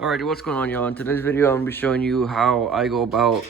Alrighty, what's going on, y'all? In today's video, I'm going to be showing you how I go about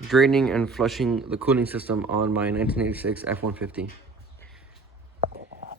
draining and flushing the cooling system on my 1986 F150.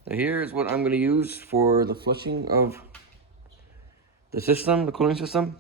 Now here is what I'm going to use for the flushing of the system, the cooling system.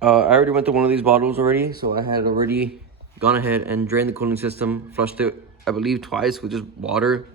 I already went through one of these bottles already, so I had already gone ahead and drained the cooling system, flushed it, I believe twice with just water.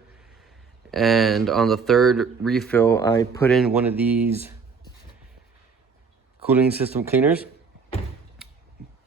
And on the third refill, I put in one of these cooling system cleaners.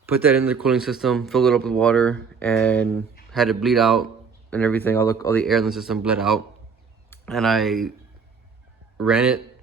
Put that in the cooling system, filled it up with water, and had it bleed out and everything. All the air in the system bled out. And I ran it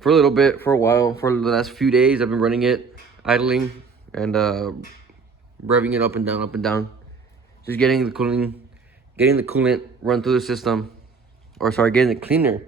for a little bit, for a while. For the last few days, I've been running it, idling, and revving it up and down, up and down. Just getting the coolant run through the system. Or sorry, getting the cleaner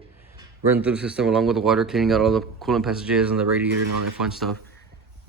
run through the system along with the water, cleaning out all the coolant passages and the radiator and all that fun stuff.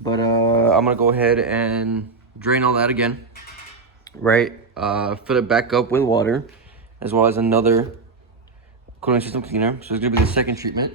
But I'm gonna go ahead and drain all that again, right? Fill it back up with water, as well as another cooling system cleaner. So it's gonna be the second treatment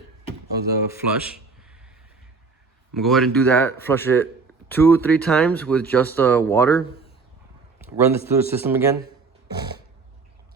of the flush. I'm gonna go ahead and do that, flush it 2-3 times with just water. Run this through the system again.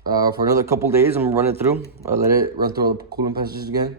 For another couple days, I'm gonna run it through. Let it run through all the coolant passages again.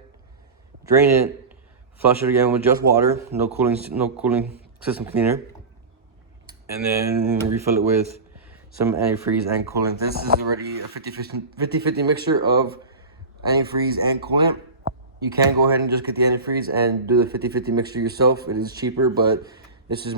Drain it, flush it again with just water, no cooling system cleaner. And then refill it with some antifreeze and coolant. This is already a 50-50 mixture of antifreeze and coolant. You can go ahead and just get the antifreeze and do the 50-50 mixture yourself. It is cheaper, but this is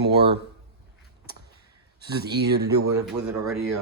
just easier to do with it already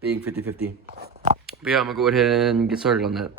being 50-50. But yeah, I'm gonna go ahead and get started on that.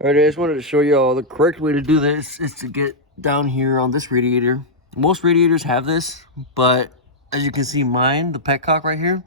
Alright, I just wanted to show y'all the correct way to do this is to get down here on this radiator. Most radiators have this, but as you can see mine, the petcock right here,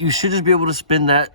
you should just be able to spin that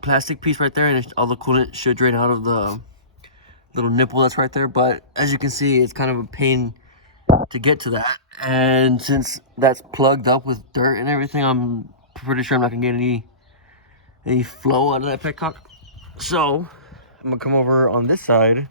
plastic piece right there and all the coolant should drain out of the little nipple that's right there. But as you can see, it's kind of a pain to get to that. And since that's plugged up with dirt and everything, I'm pretty sure I'm not gonna get any flow out of that petcock. So I'm gonna come over on this side,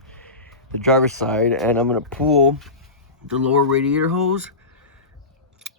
the driver's side, and I'm gonna pull the lower radiator hose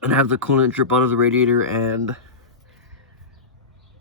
and have the coolant drip out of the radiator and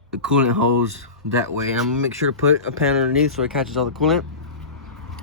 the coolant hose that way. And I'm gonna make sure to put a pan underneath so it catches all the coolant.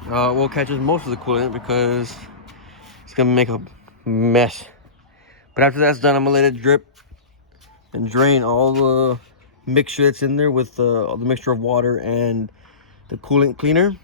Well, catches most of the coolant because it's gonna make a mess. But after that's done, I'm gonna let it drip and drain all the mixture that's in there with all the mixture of water and the coolant cleaner.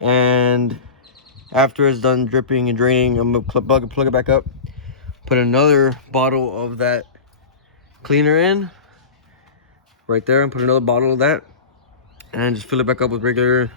And after it's done dripping and draining, I'm gonna plug it back up, put another bottle of that cleaner in right there, and put another bottle of that, and just fill it back up with regular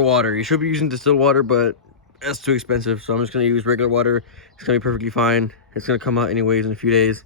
water. You should be using distilled water, but that's too expensive, so I'm just gonna use regular water. It's gonna be perfectly fine. It's gonna come out anyways in a few days.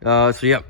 So yeah,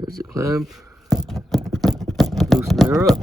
there's the clamp. Loosen her up.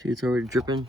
See, it's already dripping.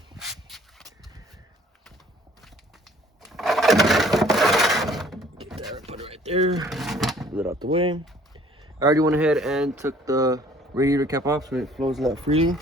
Get that, put it right there. Pull it out the way. I already went ahead and took the radiator cap off so it flows a lot freely.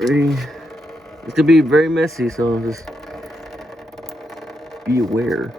Ready? It's gonna be very messy, so just be aware.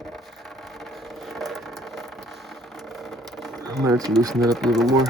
I'm gonna have to loosen it up a little more.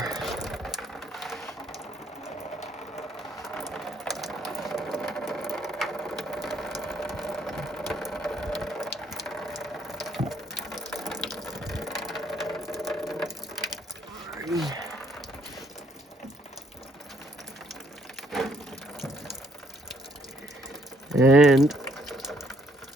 And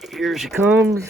here she comes.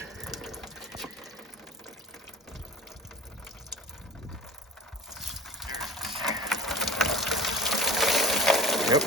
Yep.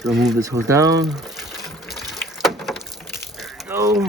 So move this hose down. There we go.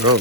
No.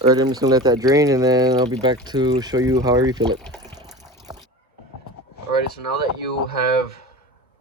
Alright, I'm just gonna let that drain and then I'll be back to show you how I refill it. Alrighty, so now that you have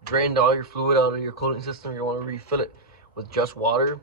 drained all your fluid out of your cooling system, you want to refill it with just water,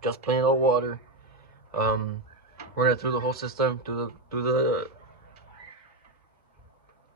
just plain old water. Run it through the whole system, through the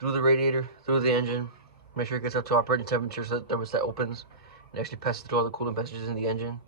radiator, through the engine. Make sure it gets up to operating temperature so that the thermostat opens and actually passes through all the coolant passages in the engine.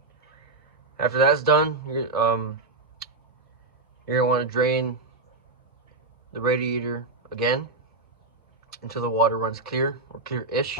After that's done, you're gonna want to drain the radiator again until the water runs clear or clear-ish.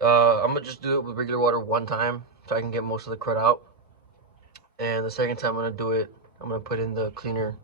I'm gonna just do it with regular water one time so I can get most of the crud out. And the second time I'm gonna do it, I'm gonna put in the cleaner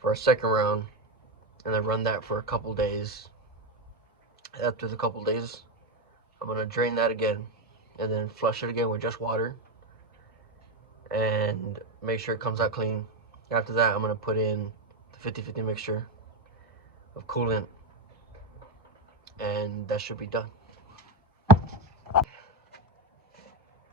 for a second round and then run that for a couple days. After the couple days, I'm gonna drain that again and then flush it again with just water and make sure it comes out clean. After that, I'm gonna put in the 50-50 mixture of coolant and that should be done.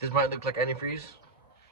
This might look like antifreeze,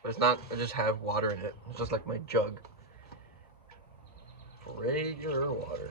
but it's not. I just have water in it. It's just like my jug. Regular water.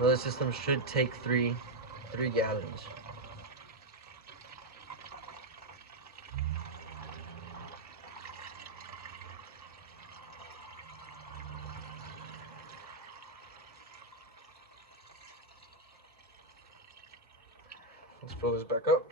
Now the system should take three gallons. Let's fill this back up.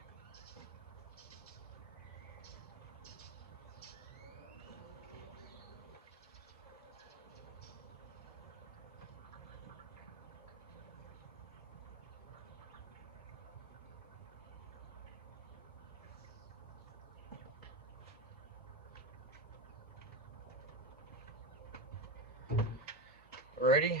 Ready?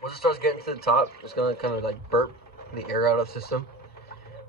Once it starts getting to the top, it's gonna kind of like burp the air out of the system.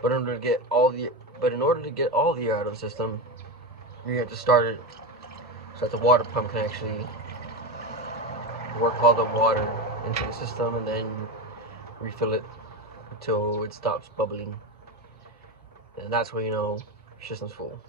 But in order to get all the air out of the system, you have to start it so that the water pump can actually work all the water into the system and then refill it until it stops bubbling. And that's when you know your system's full.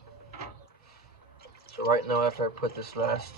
So right now, after I put this last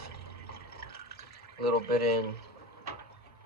little bit in,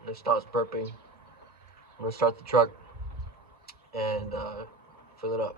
and it stops burping, I'm gonna start the truck and fill it up.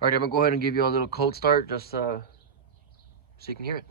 Alright, I'm gonna go ahead and give you a little cold start just so you can hear it.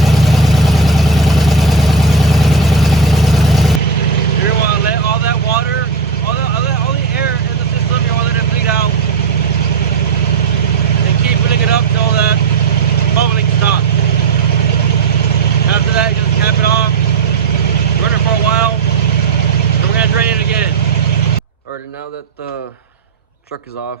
Truck is off.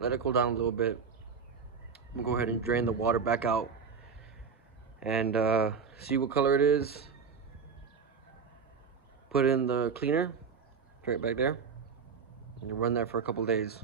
Let it cool down a little bit. I'm gonna go ahead and drain the water back out and see what color it is. Put in the cleaner right back there and run that for a couple days.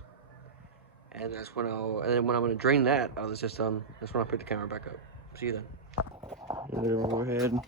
And that's when and then when I'm gonna drain that out of the system, that's when I'll pick the camera back up. See you then. I'm gonna go ahead,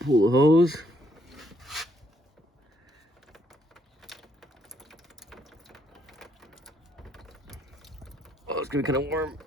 pull the hose. Oh, it's gonna be kind of warm.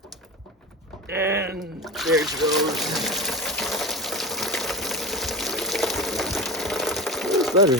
And there she goes. It's better.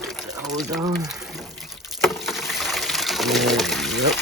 Take that hose down. And, yep.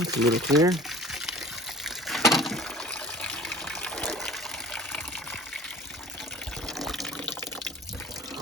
It's a little cleaner.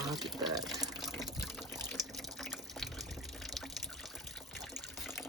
Look at that.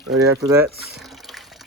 Right after that's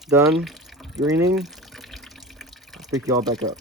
done greening, I'll pick you all back up.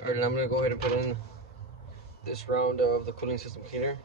Alright, and I'm gonna go ahead and put in this round of the cooling system cleaner.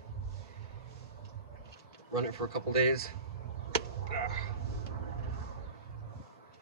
Run it for a couple days.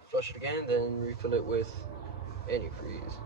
Flush it again, then refill it with antifreeze.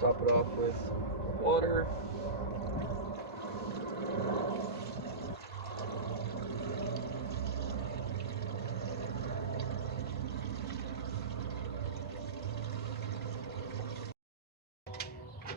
Top it off with water.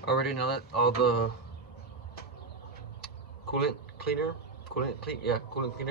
Already now that all the coolant cleaner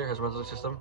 has run through the system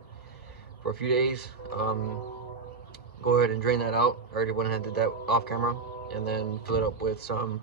for a few days. Go ahead and drain that out. I already went ahead and did that off camera, and then fill it up with some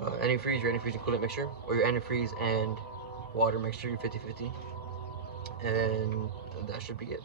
antifreeze, your antifreeze and coolant mixture, or your antifreeze and water mixture, your 50-50, and that should be it.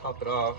Top it off.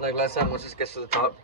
Like last time, once this gets to the top,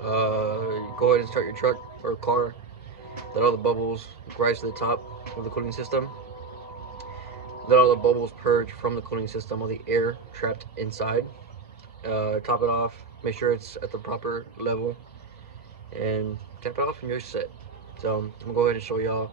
go ahead and start your truck or car. Let all the bubbles rise to the top of the cooling system. Let all the bubbles purge from the cooling system, all the air trapped inside. Top it off, make sure it's at the proper level, and cap it off and you're set. So I'm gonna go ahead and show y'all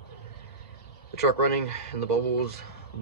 the truck running and the bubbles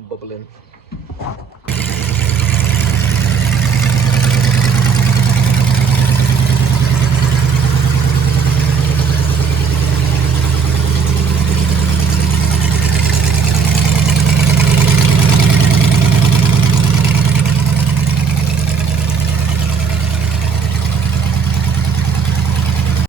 bubbling.